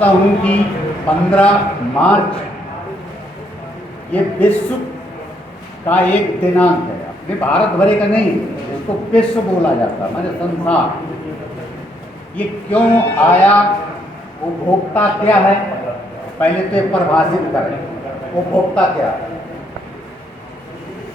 हूँ कि 15 मार्च ये विश्व का एक दिनांक है, अपने भारत भरे का नहीं, इसको विश्व बोला जाता है, माने संसार। ये क्यों आया, उपभोक्ता क्या है, पहले तो ये परिभाषित करें उपभोक्ता क्या है।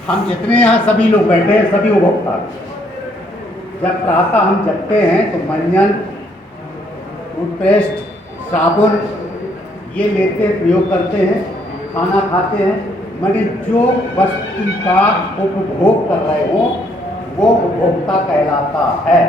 हम जितने यहाँ सभी लोग बैठे हैं सभी उपभोक्ता। जब प्रातः हम जगते हैं तो मंजन, टूथपेस्ट, साबुन ये लेते प्रयोग करते हैं, खाना खाते हैं, मगर जो वस्तु का उपभोग कर रहे हो वो उपभोक्ता कहलाता है।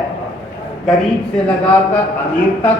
गरीब से लगाकर अमीर तक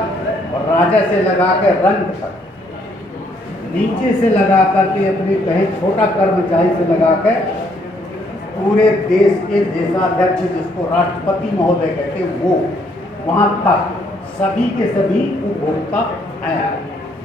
और राजा से लगाकर रंग तक, नीचे से लगाकर के अपने कहीं छोटा कर्मचारी से लगाकर पूरे देश के देशाध्यक्ष जिसको राष्ट्रपति महोदय कहते हैं वो वहाँ तक सभी के सभी उपभोक्ता हैं।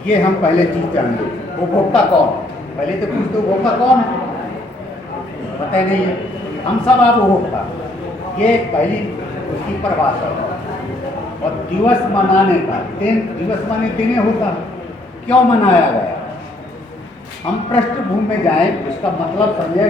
ये हम पहले चीज जान लो, उपभोक्ता कौन, पहले तो पूछते उपभोक्ता कौन है, पता ही नहीं है। हम सब आप उपभोक्ता, ये पहली उसकी परिभाषा है। और दिवस मनाने का दिन, दिवस माने दिने होता, क्यों मनाया गया, हम पृष्ठभूमि में जाएं, इसका मतलब समझे,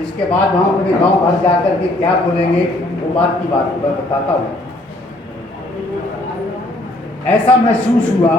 इसके बाद हम अपने गांव घर जाकर के क्या बोलेंगे वो बात की बात बताता हूँ। ऐसा महसूस हुआ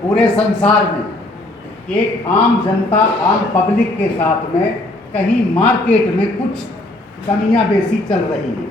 पूरे संसार में, एक आम जनता, आम पब्लिक के साथ में कहीं मार्केट में कुछ कमियां बेसी चल रही है।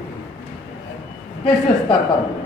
विश्व स्तर पर हुआ,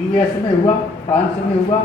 यूएस में हुआ, फ्रांस में हुआ,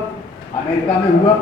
अमेरिका में हुआ।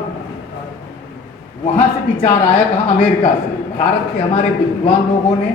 वहां से विचार आया, कहाँ, अमेरिका से। भारत के हमारे विद्वान लोगों ने,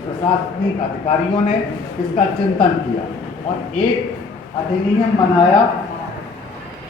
प्रशासनिक अधिकारियों ने इसका चिंतन किया और एक अधिनियम बनाया,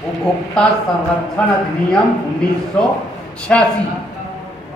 उपभोक्ता संरक्षण अधिनियम 1986।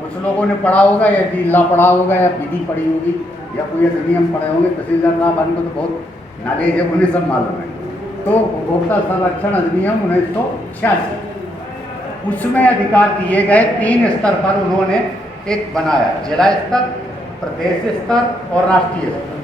कुछ लोगों ने पढ़ा होगा, या ला पढ़ा होगा, या विधि पढ़ी होगी, या कोई अधिनियम पढ़े होंगे। तहसीलदार साहब को तो बहुत नॉलेज है, उन्हें सब मालूम है। तो उपभोक्ता संरक्षण अधिनियम 1986, उसमें अधिकार दिए गए। 3 स्तर पर उन्होंने एक बनाया, जिला स्तर, प्रदेश स्तर और राष्ट्रीय स्तर।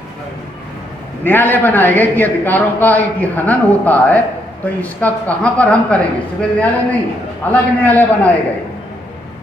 न्यायालय बनाए गए कि अधिकारों का यदि हनन होता है तो इसका कहाँ पर हम करेंगे, सिविल न्यायालय नहीं, अलग न्यायालय बनाए गए।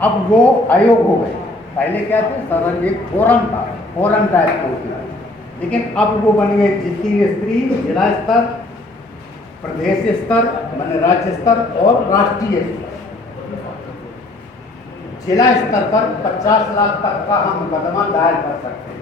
अब वो आयोग हो गए, पहले क्या थे, एक फोरम था, फोरम टाइप का होता, लेकिन अब वो बन गए जितनी स्त्री, जिला स्तर, प्रदेश स्तर माने राज्य स्तर और राष्ट्रीय स्तर। जिला स्तर पर 50 लाख तक का हम मुकदमा दायर कर सकते हैं,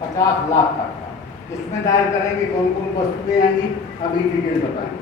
50 लाख तक का। इसमें दायर करेंगे कौन कौन वस्तुएं आएंगी, अभी डिटेल बताएंगे।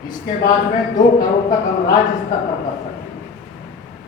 इसके बाद में 2 करोड़ तक हम राज्य स्तर पर कर सकते हैं।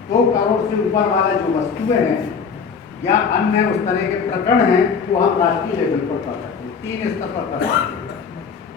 2 करोड़ से ऊपर वाला जो वस्तुएं हैं या अन्य उस तरह के प्रकरण हैं तो हम राष्ट्रीय लेवल पर कर सकते हैं, 3 स्तर पर कर सकते हैं।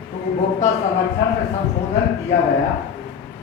तो उपभोक्ता संरक्षण में संशोधन किया गया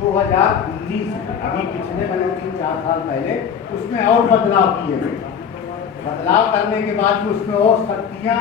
2019 में, अभी पिछले मैंने 3-4 साल पहले उसमें और बदलाव किए गए। बदलाव करने के बाद में उसमें और शक्तियाँ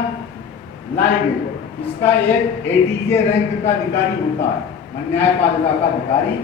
लाई गई। इसका एक एडीजे रैंक का अधिकारी होता है, न्यायपालिका का अधिकारी,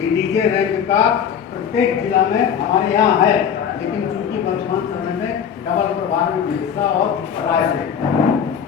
एडीजे रैंक का प्रत्येक जिला में हमारे यहाँ है, लेकिन चूंकि वर्तमान समय में डबल प्रभार में हिस्सा और रायपुर,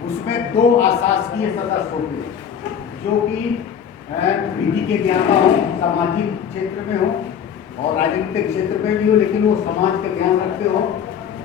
उसमें 2 अशासकीय सदस्य होते हैं जो कि विधि के ज्ञाता हो, सामाजिक क्षेत्र में हो और राजनीतिक क्षेत्र में भी हो, लेकिन वो समाज का ज्ञान रखते हो,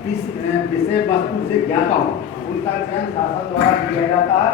विषय वस्तु से ज्ञाता हो। उनका चयन शासन द्वारा किया जाता है।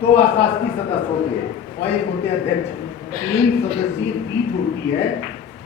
2 अशासकीय सदस्य होते हैं और एक होते अध्यक्ष। 3 सदस्यीय पीठ होती है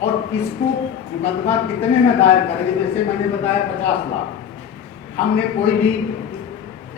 और किसको मुकदमा कितने में दायर करेंगे, जैसे मैंने बताया 50 लाख। हमने कोई भी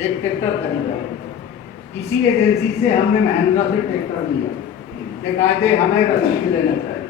एक ट्रैक्टर खरीदा, इसी एजेंसी से हमने महिंद्रा से ट्रैक्टर लिया, बेकायदे हमें रसीद लेना चाहिए।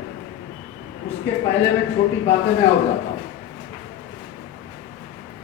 उसके पहले मैं छोटी बातें में और जाता हूँ।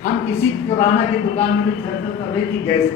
हम किसी किराना की दुकान में भी चर्चा कर रही थी गैस,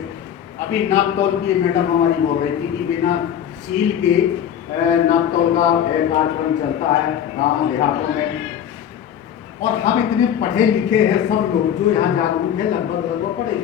अभी नाप तोल की मैडम हमारी बोल रही थी कि बिना सील के नाप तोल का कार्यक्रम चलता है गाँव देहातों में। और हम इतने पढ़े लिखे हैं सब लोग, जो यहाँ जागरूक है लगभग पढ़े,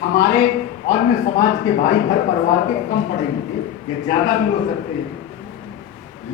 हमारे अन्य समाज के भाई घर परिवार के कम पढ़े लिखे या ज़्यादा भी हो सकते हैं,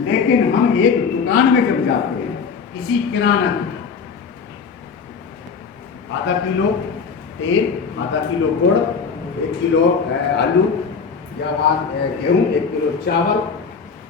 लेकिन हम एक दुकान में जब जाते हैं, किसी किराना की, आधा किलो तेल, आधा किलो गुड़, 1 किलो आलू, या गेहूँ, 1 किलो चावल,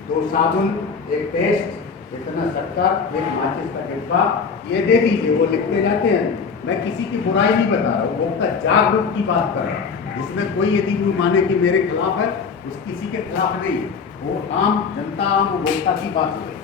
2 साबुन, 1 पेस्ट, इतना शक्कर, 1 माचिस का डिब्बा, ये दे दीजिए। वो लिखते जाते हैं। मैं किसी की बुराई नहीं बता रहा हूँ, उपभोक्ता जागरूक की बात कर रहा हूँ, जिसमें कोई यदि कोई माने कि मेरे खिलाफ है, उस किसी के खिलाफ नहीं, वो आम जनता, आम उपभोक्ता की बात हुई।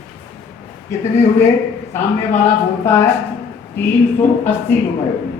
कितने हुए? सामने वाला बोलता है 380 रुपये हुए।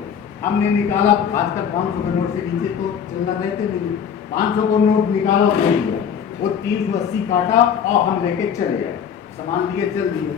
हमने निकाला, आजकल 500 के नोट से नीचे तो चलना रहते नहीं, 500 को नोट निकाला और दे दिया। वो 380 काटा और हम लेके चले गए, सामान लिए, चल दिए।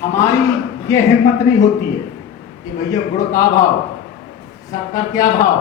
हमारी ये हिम्मत नहीं होती है कि भैया गुड़ का भाव, शक्कर क्या भाव,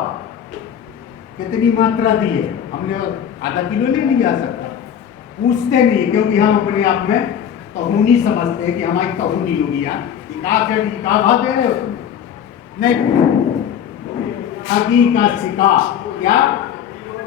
कितनी मात्रा दी है, हमने आधा किलो ले लिया शक्कर। पूछते नहीं, क्योंकि हम अपने आप में तहूनी समझते हैं कि हमारी तहूनी होगी। यार का भाव दे रहे हो? नहीं, ठगी का शिकार। क्या?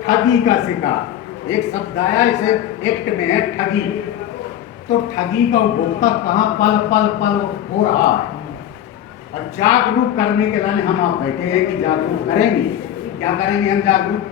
ठगी का शिकार। एक शब्द आया इसे एक्ट में है, ठगी। तो ठगी का उपभोक्ता कहाँ पल पल पल हो रहा है। और जागरूक करने के लिए हम आप बैठे हैं कि जागरूक करेंगे। क्या करेंगे हम जागरूक?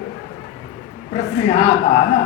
प्रश्न यहाँ आता है ना,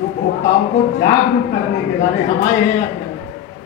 उपभोक्ताओं को जागरूक करने के लिए हम आए हैं।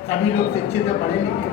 सभी लोग शिक्षित है, पढ़े लिखे।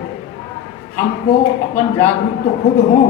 हमको अपन जागरूक तो खुद हों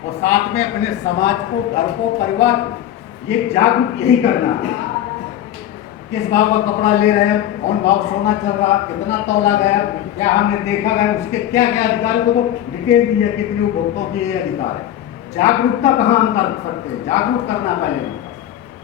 और साथ में अपने समाज को, घर को, परिवार को ये जागरूक यही करना है। किस भाव का कपड़ा ले रहे हैं, कौन भाव सोना चल रहा, कितना तौला गया, क्या हमने देखा गया, उसके क्या क्या अधिकार को तो डिटेल दी है, कितने उपभोक्ताओं के ये अधिकार है। जागरूकता कहाँ हम कर सकते हैं? जागरूक करना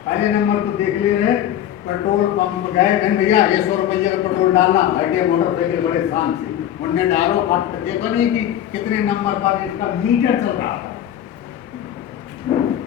पहले नंबर तो देख ले रहे, पेट्रोल पंप गए, भैया ये 100 रुपये का पेट्रोल डालना, बैठे मोटरसाइकिल बड़े शान से, उनने डालो, फट देखो नहीं कि कितने नंबर पर इसका मीटर चल रहा था,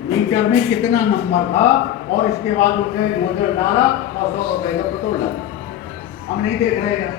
मीटर में कितना नंबर था, और इसके बाद उसने नोजल डाला और 100 रुपये का पेट्रोल डाला। हम नहीं देख रहे हैं।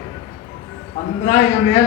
15 ml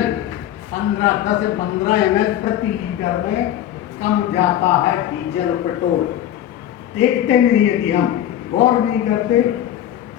10 से 15 ml प्रति लीटर में कम जाता है डीजल और पेट्रोल। देखते नहीं, यदि हम गौर नहीं करते,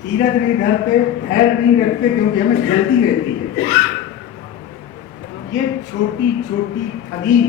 धीरज नहीं धरते, धैर्य नहीं रखते, क्योंकि हमें जल्दी रहती है। ये छोटी छोटी ठगी,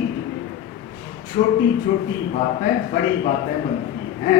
छोटी छोटी बातें बड़ी बातें बनती हैं।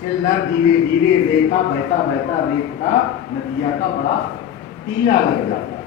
चिल्लर धीरे धीरे रेखा, बहता बहता रेत का नदिया का बड़ा टीला लग जाता है।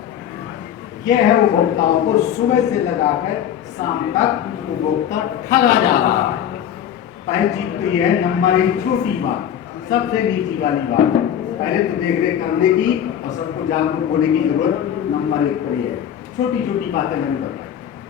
यह है उपभोक्ताओं को सुबह से लगाकर शाम तक उपभोक्ता ठगा जा रहा है। पहली चीज तो यह है, नंबर 1 छोटी बात, सबसे नीची वाली बात। पहले तो देख रेख करने की और सबको जागरूक होने की जरूरत नंबर 1 पर है। छोटी छोटी बातें मैंने बताई।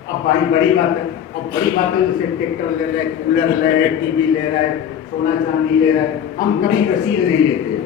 अब भाई बड़ी बातें, और बड़ी बातें जैसे ट्रैक्टर ले रहे, कूलर ले रहे, टीवी ले रहे, सोना चांदी ले रहे, हम कभी रसीद नहीं लेते।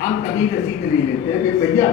हम कभी रसीद नहीं लेते कि भैया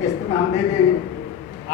किस्त में हम दे देंगे।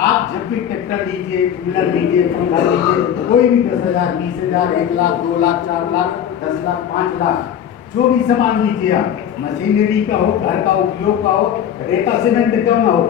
आप जब भी ट्रैक्टर लीजिए, कूलर लीजिए, पंखा लीजिए, कोई भी 10,000, 20,000, 1 लाख, 2 लाख, 4 लाख, 10 लाख, 5 लाख, जो भी सामान लीजिए आप, मशीनरी का हो, घर का उपयोग का हो, रेता सीमेंट क्यों ना हो,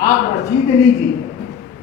आप रसीद लीजिए।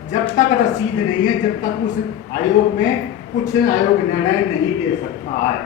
जब तक रसीद नहीं है, जब तक उस आयोग में कुछ आयोग निर्णय नहीं दे सकता है।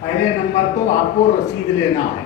पहले नंबर तो आपको रसीद लेना है।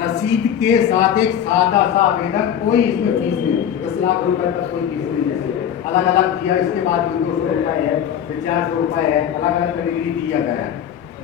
रसीद के साथ एक सादा सा आवेदन, कोई इसमें फीस नहीं, 10 लाख रुपए तक कोई फीस नहीं है। अलग अलग दिया, इसके बाद में 200 रुपये है, फिर 400 रुपये है, अलग अलग कैटेगरी दिया गया है।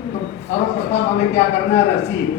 तो सर्वप्रथम हमें क्या करना है? रसीद।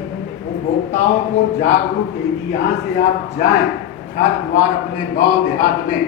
उपभोक्ताओं को जागरूक, यदि यहाँ से आप जाएं घर द्वार अपने गांव देहात में,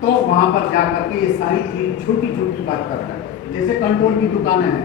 तो वहाँ पर जाकर के ये सारी चीज छोटी छोटी बात करना है। जैसे कंट्रोल की दुकानें हैं,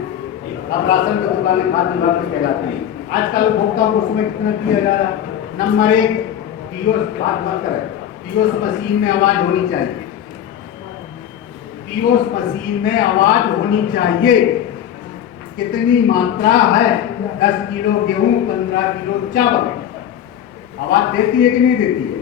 अब राशन की दुकानें खाद्य विभाग में कहलाती हैं। आजकल उपभोक्ताओं को उसमें कितना किया जा रहा है? नंबर 1, पीओएस बात मत करें, पीओएस मशीन में आवाज होनी चाहिए। पीओएस मशीन में आवाज होनी चाहिए। कितनी मात्रा है? 10 किलो गेहूं, 15 किलो चावल। आवाज देती है कि नहीं देती है?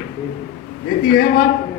देती है आवाज।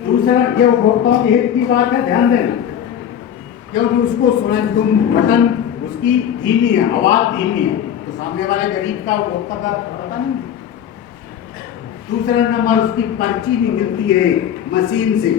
दूसरा, ये उपभोक्ताओं के हित की बात है, ध्यान देना, क्योंकि उसको सुना, तुम बटन उसकी धीमी है, आवाज धीमी है, तो सामने वाले गरीब का, उपभोक्ता का पता नहीं। दूसरा नंबर, उसकी पर्ची निकलती है मशीन से,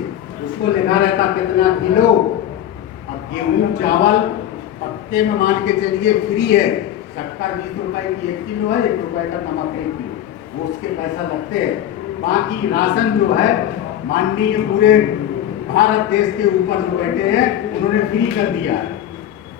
उसको लिखा रहता कितना किलो। अब गेहूं चावल पक्के में मान के चलिए फ्री है, शक्कर 20 रुपए की 1 किलो है, 1 रुपए का नमक 1 किलो, वो उसके पैसा लगते हैं। बाकी राशन जो है, माननीय पूरे भारत देश के ऊपर जो बैठे हैं, उन्होंने फ्री कर दिया है।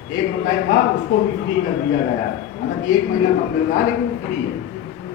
₹1 था उसको भी फ्री कर दिया गया, हालांकि 1 महीना कम मिल रहा है लेकिन फ्री है।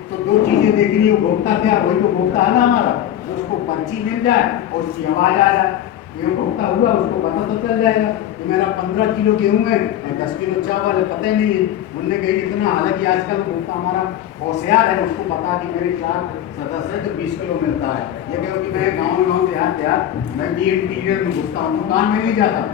तो दो चीजें देख रही है, उपभोक्ता क्या, वही तो उपभोक्ता है ना हमारा, उसको पर्ची मिल जाए और उसकी आवाज आ जाए, ये उपभोक्ता हुआ, उसको पता तो चल जाएगा कि मेरा 15 किलो गेहूँ है, 10 किलो चावल है, पता ही नहीं है उनने कहीं इतना। हालांकि आजकल उपभोक्ता हमारा होशियार है, उसको पता कि मेरे 4 सदस्य है तो 20 किलो मिलता है। ये क्योंकि मैं गाँव देहात मैं भी इंटीरियर में घुसता हूँ, दुकान में नहीं जाता,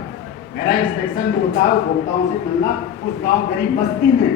मेरा इंस्पेक्शन जो होता है उपभोक्ताओं से मिलना, उस गाँव गरीब बस्ती में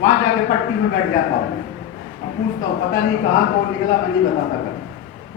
वहाँ जाके पट्टी में बैठ जाता हूँ, अब पूछता हूँ पता नहीं कहाँ कौन निकला, मैं नहीं बताता कर,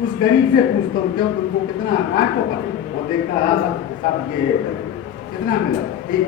उस गरीब से पूछता हूँ क्यों तुमको कितना है तो कर, वो देखता है सब ये कितना मिला, ठीक,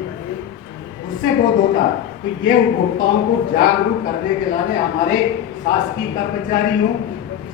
उससे बहुत होता है। तो ये उपभोक्ताओं को जागरूक करने के लिए हमारे शासकीय कर्मचारी हो,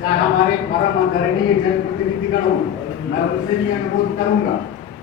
चाहे हमारे परम आदरणीय जनप्रतिनिधिगण हो, मैं उनसे भी अनुरोध करूंगा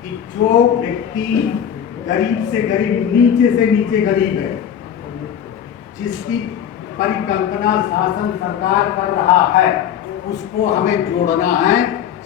कि जो व्यक्ति गरीब से गरीब, नीचे से नीचे गरीब है, जिसकी परिकल्पना शासन सरकार कर रहा है, उसको हमें जोड़ना है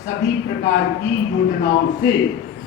सभी प्रकार की योजनाओं से।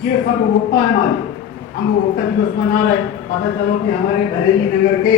ये सब उपभोक्ता है हमारे, हम उपभोक्ता दिवस मना रहे, पता चलो कि हमारे बरेली नगर के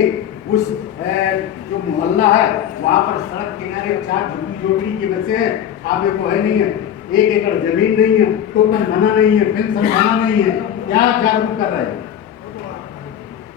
उस जो मोहल्ला है वहाँ पर सड़क किनारे 4 झुग्गी के बच्चे हैं, आगे को है नहीं है, 1 एकड़ जमीन नहीं है, टोकन बना नहीं है, पेंशन बना नहीं है, क्या जागरूक कर रहे हैं।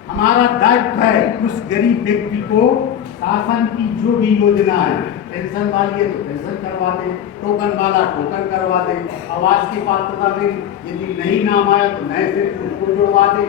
हमारा दायित्व है उस गरीब व्यक्ति को शासन की जो भी योजना है, पेंशन वाली है तो पेंशन करवा दे, टोकन वाला टोकन करवा दे, आवास की पात्रता में यदि नहीं नाम आया तो नए से उसको जुड़वा दे,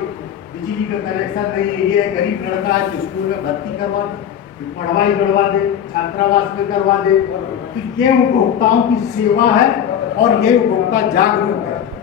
बिजली का कनेक्शन नहीं है, ये गरीब लड़का है तो स्कूल में भर्ती करवा दे, पढ़वाई करवा दे, छात्रावास में करवा दे। तो ये उपभोक्ताओं की सेवा है और ये उपभोक्ता जागरूक है।